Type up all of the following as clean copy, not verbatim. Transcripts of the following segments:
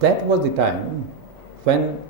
that was the time when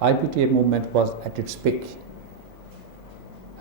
IPTA movement was at its peak.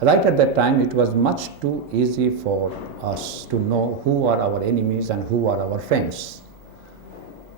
Right at that time, it was much too easy for us to know who are our enemies and who are our friends.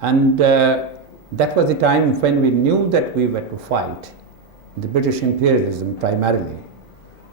And that was the time when we knew that we were to fight the British Imperialism primarily.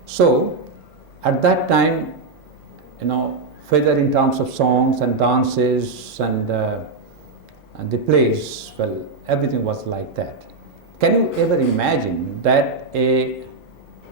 So, at that time, whether in terms of songs and dances and the plays, well, everything was like that. Can you ever imagine that a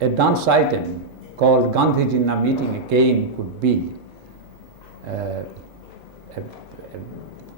dance item called Gandhiji na meeting again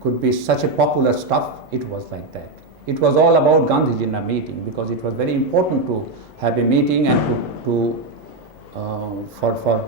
could be such a popular stuff? It was like that. It was all about Gandhiji na meeting because it was very important to have a meeting and for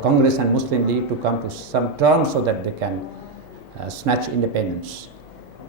Congress and Muslim League to come to some terms so that they can snatch independence.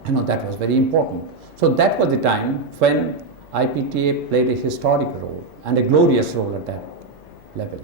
That was very important. So that was the time when IPTA played a historic role and a glorious role at that level.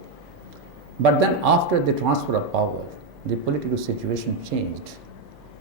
But then after the transfer of power, the political situation changed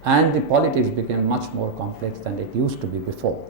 and the politics became much more complex than it used to be before.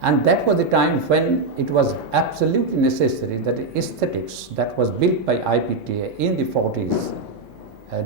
And that was the time when it was absolutely necessary that the aesthetics that was built by IPTA in the 40s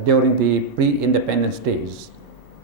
during the pre-independence days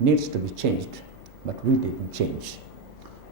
needs to be changed, but we didn't change.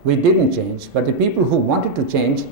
We didn't change, but the people who wanted to change,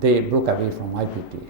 they broke away from IPTA.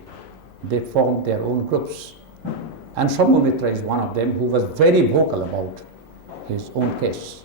They formed their own groups. And Shambhu Mitra is one of them who was very vocal about his own case.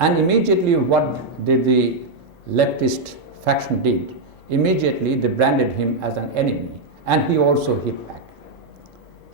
And immediately what did the leftist faction did? Immediately they branded him as an enemy, and he also hit back.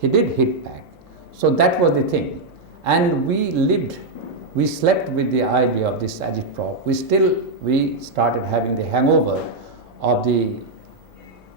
He did hit back. So that was the thing. And we slept with the idea of this agitprop. We started having the hangover of the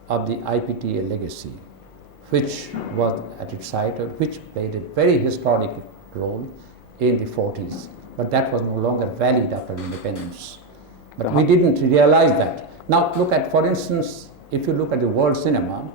IPTA legacy, which was at its height, which played a very historic role in the 40s. But that was no longer valid after independence. But we didn't realize that. Now look at, for instance, if you look at the world cinema,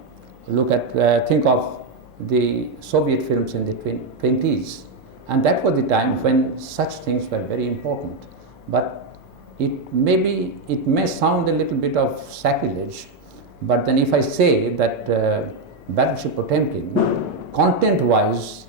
think of the Soviet films in the 20s. And that was the time when such things were very important. But it may sound a little bit of sacrilege, but then if I say that Battleship Potemkin, content-wise,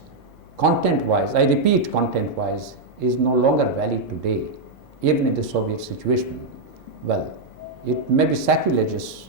I repeat content-wise, is no longer valid today, even in the Soviet situation. Well, it may be sacrilegious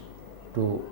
to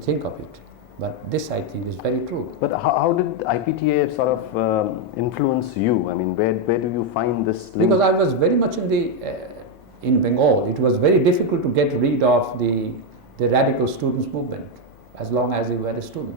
think of it, but this I think is very true. But how did IPTA sort of influence you? I mean, where do you find this link? Because I was very much in Bengal. It was very difficult to get rid of the radical students movement as long as you were a student.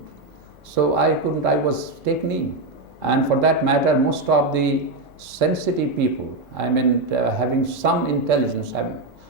So I was taken in. And for that matter, most of the sensitive people, having some intelligence,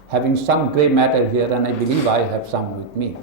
having some grey matter here, and I believe I have some with me,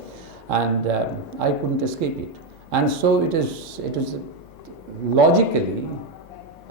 and I couldn't escape it. And so it is logically,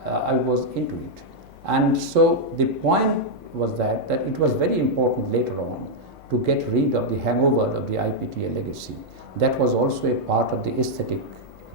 I was into it. And so the point was that it was very important later on to get rid of the hangover of the IPTA legacy. That was also a part of the aesthetic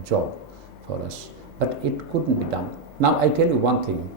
job for us, but it couldn't be done. Now I tell you one thing,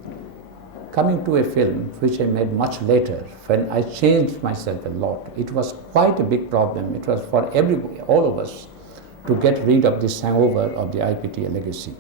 coming to a film which I made much later, when I changed myself a lot, it was quite a big problem. It was for all of us to get rid of this hangover of the IPTA legacy.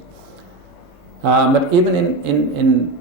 But even in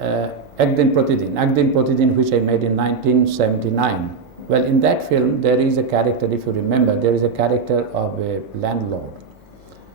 Ek Din Pratidin, which I made in 1979, well, in that film there is a character, if you remember, there is a character of a landlord.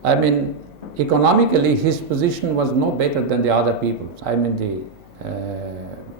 I mean, economically his position was no better than the other people,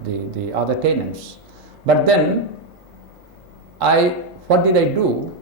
the other tenants. But then what did I do?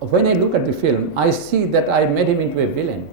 When I look at the film, I see that I made him into a villain.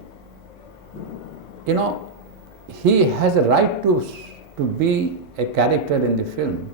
He has a right to be a character in the film,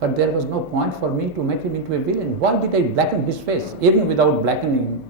but there was no point for me to make him into a villain. Why did I blacken his face? Even without blackening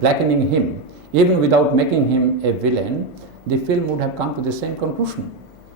him, even without making him a villain, the film would have come to the same conclusion.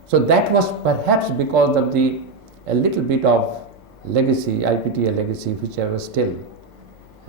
So that was perhaps because of a little bit of legacy, IPTA legacy, which I was still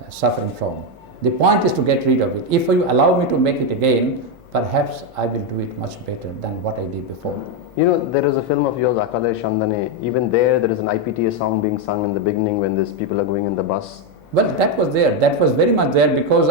suffering from. The point is to get rid of it. If you allow me to make it again, perhaps I will do it much better than what I did before. You know, there is a film of yours, Akale Shandane. Even there is an IPTA song being sung in the beginning when these people are going in the bus. Well, that was there. That was very much there because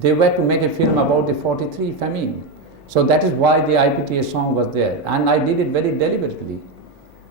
they were to make a film about the 43 famine. So that is why the IPTA song was there. And I did it very deliberately.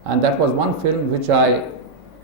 And that was one film which I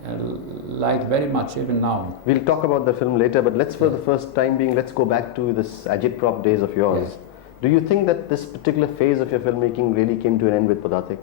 liked very much even now. We'll talk about the film later, but let's for the first time being, let's go back to this agitprop days of yours. Yes. Do you think that this particular phase of your filmmaking really came to an end with Padatik?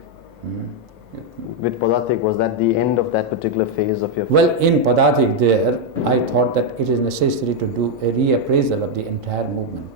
With Padatik, was that the end of that particular phase of your film? Well, in Padatik there, I thought that it is necessary to do a reappraisal of the entire movement.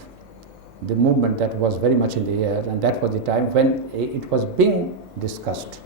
The movement that was very much in the air, and that was the time when it was being discussed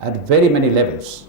at very many levels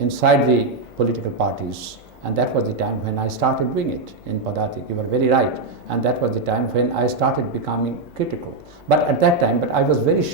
inside the political parties. And that was the time when I started doing it in Padatik. You were very right. And that was the time when I started becoming critical. But at that time, I was very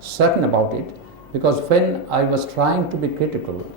certain about it, because when I was trying to be critical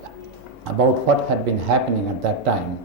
about what had been happening at that time,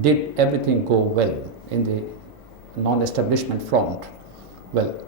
did everything go well in the non-establishment front? Well,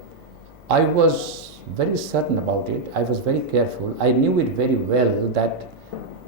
I was very certain about it. I was very careful. I knew it very well that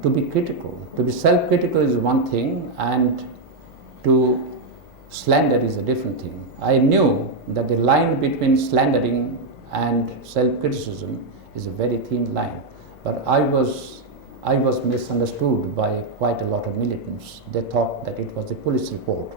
to be critical, to be self-critical is one thing, and to slander is a different thing. I knew that the line between slandering and self-criticism is a very thin line. But I was misunderstood by quite a lot of militants. They thought that it was a police report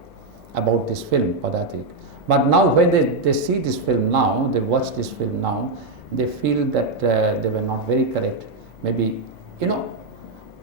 about this film, Padatik. But now when they see this film now, they watch this film now, they feel that they were not very correct. Maybe, you know,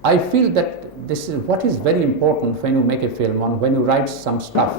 I feel that this is what is very important when you make a film, and when you write some stuff.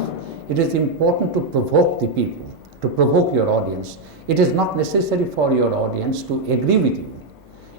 It is important to provoke the people, to provoke your audience. It is not necessary for your audience to agree with you.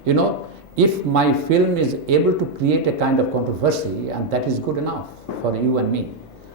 You know, if my film is able to create a kind of controversy, and that is good enough for you and me.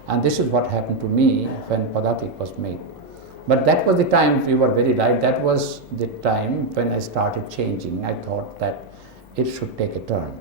And this is what happened to me when Padatik was made. But that was the time, you were very right, that was the time when I started changing. I thought that it should take a turn.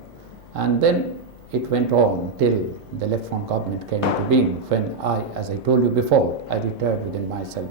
And then it went on till the left-front government came into being, when I, as I told you before, I retired within myself.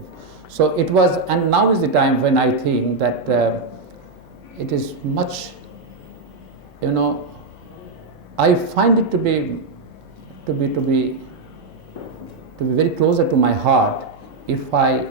So it was, and now is the time when I think that it is much, you know, I find it to be very closer to my heart if I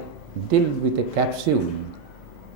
deal with a capsule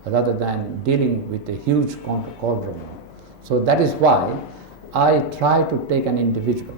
rather than dealing with a huge cauldron. So that is why I try to take an individual.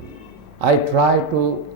I try to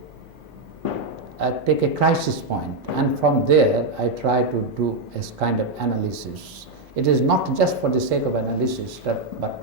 take a crisis point, and from there I try to do a kind of analysis. It is not just for the sake of analysis, but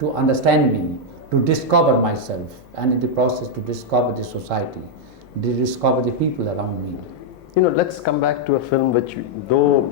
to understand me, to discover myself, and in the process to discover the society, to discover the people around me. You know, let's come back to a film which, though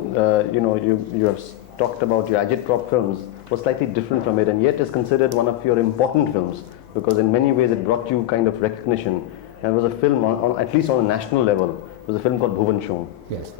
you know, you have talked about your agitprop films, was slightly different from it, and yet is considered one of your important films, because in many ways it brought you kind of recognition. And it was a film, at least on a national level, it was a film called Bhuvan Shom. Yes.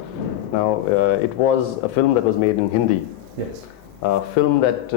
Now, it was a film that was made in Hindi. Yes. A film that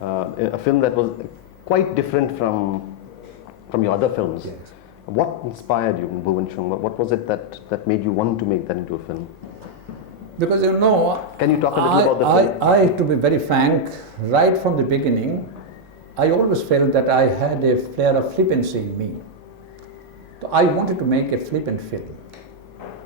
was quite different from your other films. Yes. What inspired you in Bhuvan Shom? What was it that made you want to make that into a film? Because, you know, can you talk a little about the film? I, to be very frank, right from the beginning, I always felt that I had a flair of flippancy in me. So I wanted to make a flippant film.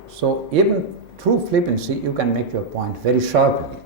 So even through flippancy, you can make your point very sharply.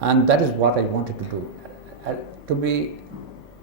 And that is what I wanted to do. To be,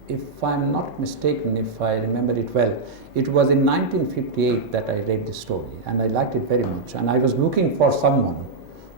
if I'm not mistaken, if I remember it well, it was in 1958 that I read the story, and I liked it very much. And I was looking for someone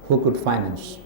who could finance.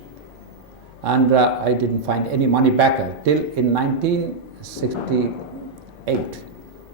And I didn't find any money backer till in 1968.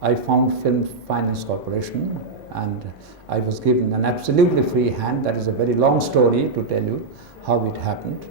I found Film Finance Corporation, and I was given an absolutely free hand. That is a very long story to tell you how it happened.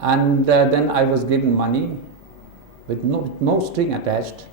And then I was given money with no string attached.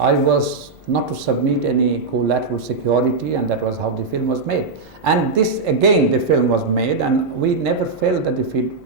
I was not to submit any collateral security, and that was how the film was made. And this again, the film was made, and we never felt that the film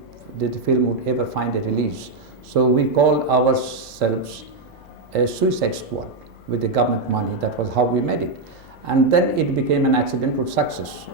would ever find a release. So we called ourselves a suicide squad with the government money. That was how we made it. And then it became an accidental success.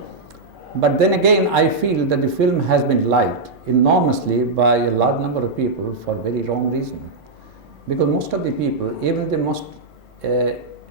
But then again, I feel that the film has been liked enormously by a large number of people for very wrong reason. Because most of the people, even the most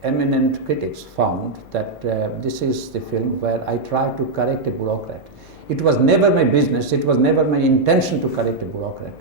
eminent critics, found that this is the film where I try to correct a bureaucrat. It was never my business, it was never my intention to correct a bureaucrat.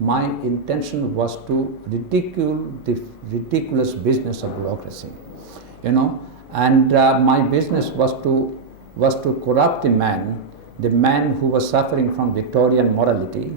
My intention was to ridicule the ridiculous business of bureaucracy, you know, and my business was to corrupt the man who was suffering from Victorian morality.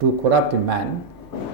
To corrupt the man,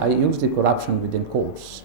I used the corruption within quotes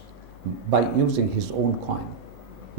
by using his own coin.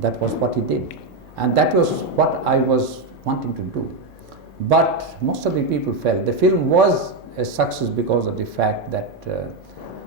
That was what he did, and that was what I was wanting to do. But most of the people felt the film was a success because of the fact that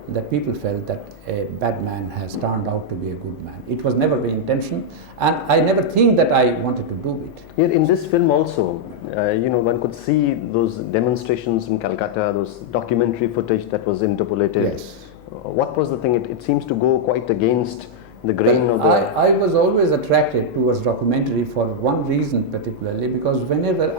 that people felt that a bad man has turned out to be a good man. It was never the intention, and I never think that I wanted to do it. Here in this film also, you know, one could see those demonstrations in Calcutta, those documentary footage that was interpolated. Yes. What was the thing? It seems to go quite against the grain of the... I was always attracted towards documentary for one reason particularly, because whenever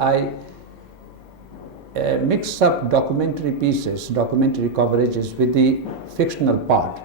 I mix up documentary pieces, documentary coverages with the fictional part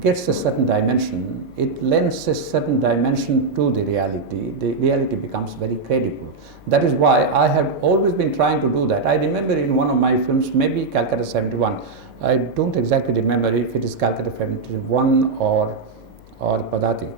gets a certain dimension, it lends a certain dimension to the reality becomes very credible. That is why I have always been trying to do that. I remember in one of my films, maybe Calcutta 71, I don't exactly remember if it is Calcutta 71 or Padatik,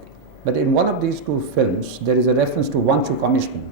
but in one of these two films there is a reference to Vanchu Commission.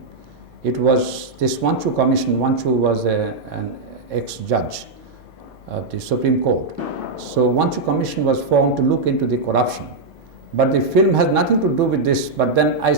It was this Vanchu Commission. Vanchu was an ex-judge of the Supreme Court. So Vanchu Commission was formed to look into the corruption. But the film has nothing to do with this, but then I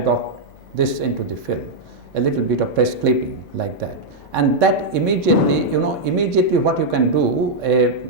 brought this into the film, a little bit of press clipping like that. And that immediately, you know, what you can do, a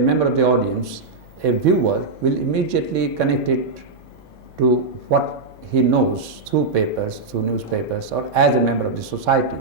member of the audience, a viewer will immediately connect it to what he knows through papers, through newspapers, or as a member of the society,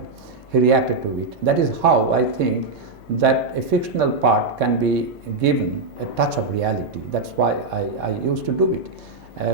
he reacted to it. That is how I think that a fictional part can be given a touch of reality. That's why I used to do it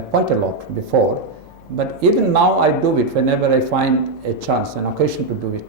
quite a lot before. But even now I do it whenever I find a chance, an occasion to do it,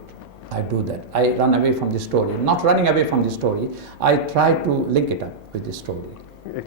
I do that. I run away from the story. Not running away from the story, I try to link it up with the story.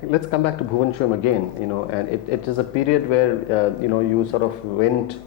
Let's come back to Bhuvaneshwam again, you know, and it is a period where, you know, you sort of went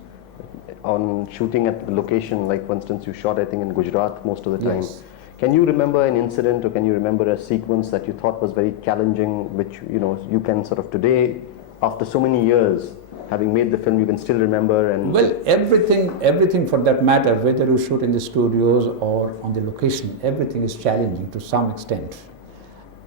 on shooting at the location, like for instance you shot I think in Gujarat most of the time. Yes. Can you remember an incident, or can you remember a sequence that you thought was very challenging, which, you know, you can sort of today, after so many years, having made the film, you can still remember? And well, everything for that matter, whether you shoot in the studios or on the location, everything is challenging to some extent.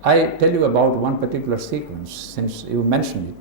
I tell you about one particular sequence, since you mentioned it.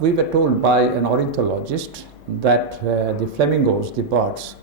We were told by an ornithologist that the flamingos, the birds,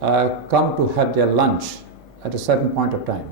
come to have their lunch at a certain point of time,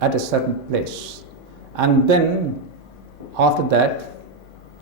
at a certain place. And then after that,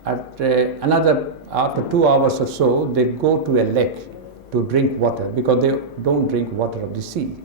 after 2 hours or so, they go to a lake to drink water, because they don't drink water of the sea.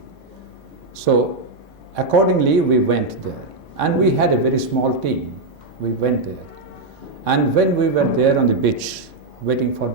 So accordingly, we went there, and we had a very small team. We went there, and when we were there on the beach, waiting for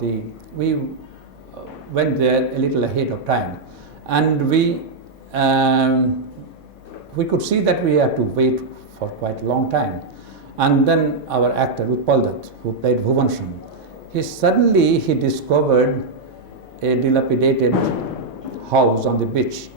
we went there a little ahead of time, and we could see that we had to wait for quite a long time. And then our actor, Utpal, who played Bhuvaneshwam, he discovered a dilapidated house on the beach,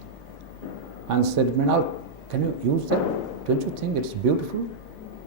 and said, "Mrinal, can you use that? Don't you think it's beautiful?"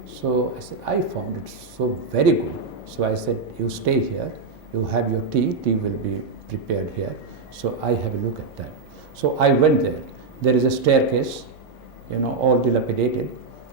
So I said, "I found it so very good." So I said, "You stay here, you have your tea will be prepared here, so I have a look at that." So I went there. There is a staircase, you know, all dilapidated.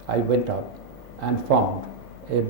I went up and found a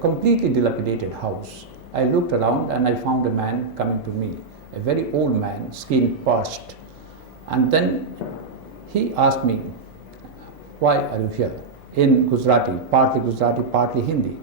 completely dilapidated house. I looked around and I found a man coming to me, a very old man, skin parched. And then he asked me, "Why are you here?" In Gujarati, partly Hindi.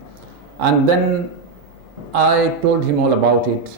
And then I told him all about it.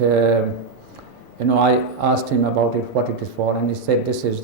You know, I asked him about it, what it is for, and he said, this is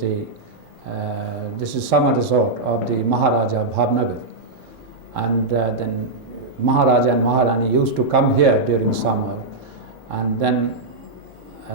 summer resort of the Maharaja Bhavnagar. And then Maharaja and Maharani used to come here during summer, And then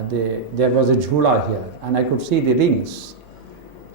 there was a jhula here, and I could see the rings,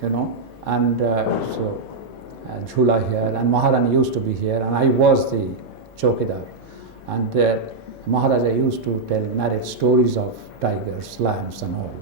you know, and so jhula here, and Maharani used to be here, and I was the chowkidar. And Maharaja used to narrate stories of tigers, lions and all.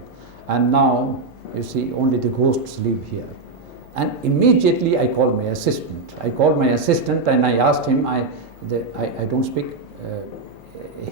And now, you see, only the ghosts live here. And immediately I called my assistant. I called my assistant and I asked him, I don't speak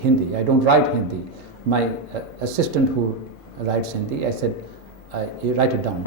Hindi, I don't write Hindi. My assistant who writes Hindi, I said, you write it down,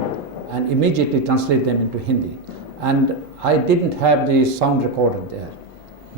and immediately translate them into Hindi. And I didn't have the sound recorder there,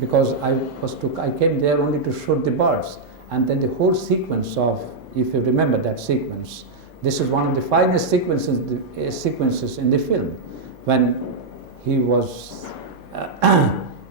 because I came there only to shoot the birds. And then the whole sequence of, if you remember that sequence, this is one of the finest sequences in the film, when he was,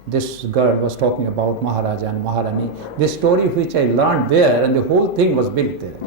this girl was talking about Maharaja and Maharani, this story which I learned there, and the whole thing was built there,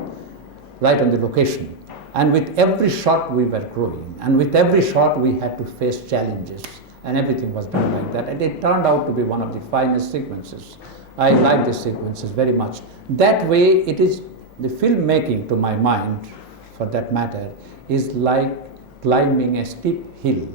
right on the location. And with every shot we were growing, and with every shot we had to face challenges, and everything was done like that. And it turned out to be one of the finest sequences. I like the sequences very much. That way, it is, the filmmaking to my mind, for that matter, is like climbing a steep hill.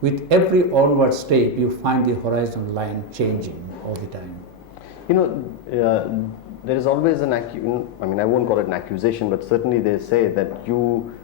With every onward step, you find the horizon line changing all the time. You know, there is always an I mean, I won't call it an accusation, but certainly they say that you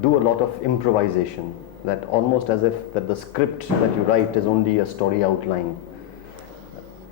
do a lot of improvisation, that almost as if that the script that you write is only a story outline.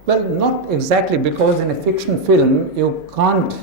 Well, not exactly, because in a fiction film, you can't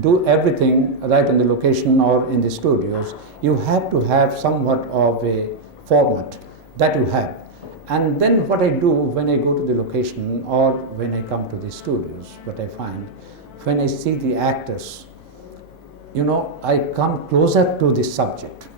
do everything right on the location or in the studios. You have to have somewhat of a format that you have. And then what I do when I go to the location or when I come to the studios, what I find, when I see the actors, you know, I come closer to the subject,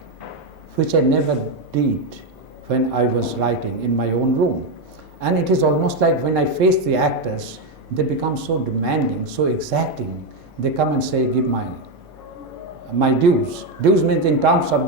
which I never did when I was writing in my own room. And it is almost like when I face the actors, they become so demanding, so exacting. They come and say, give my dues. Dues means in terms of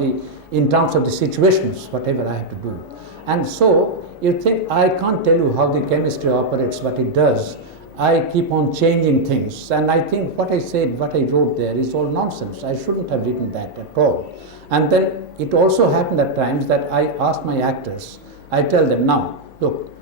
the situations, whatever I have to do. And so you think, I can't tell you how the chemistry operates, but it does. I keep on changing things, and I think what I said, what I wrote there is all nonsense. I shouldn't have written that at all. And then it also happened at times that I ask my actors, I tell them, now, look,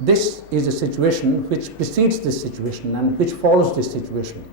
this is a situation which precedes this situation and which follows this situation.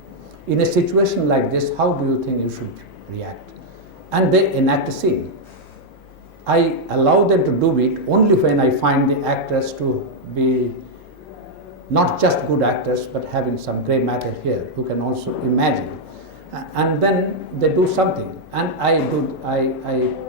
In a situation like this, how do you think you should react? And they enact a scene. I allow them to do it only when I find the actors to be not just good actors, but having some grey matter here, who can also imagine. And then they do something, and I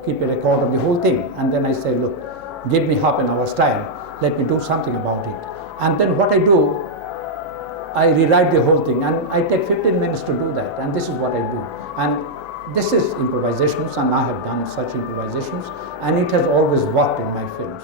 keep a record of the whole thing, and then I say, look, give me half an hour's time, let me do something about it. And then what I do, I rewrite the whole thing, and I take 15 minutes to do that, and this is what I do. And this is improvisations, and I have done such improvisations, and it has always worked in my films.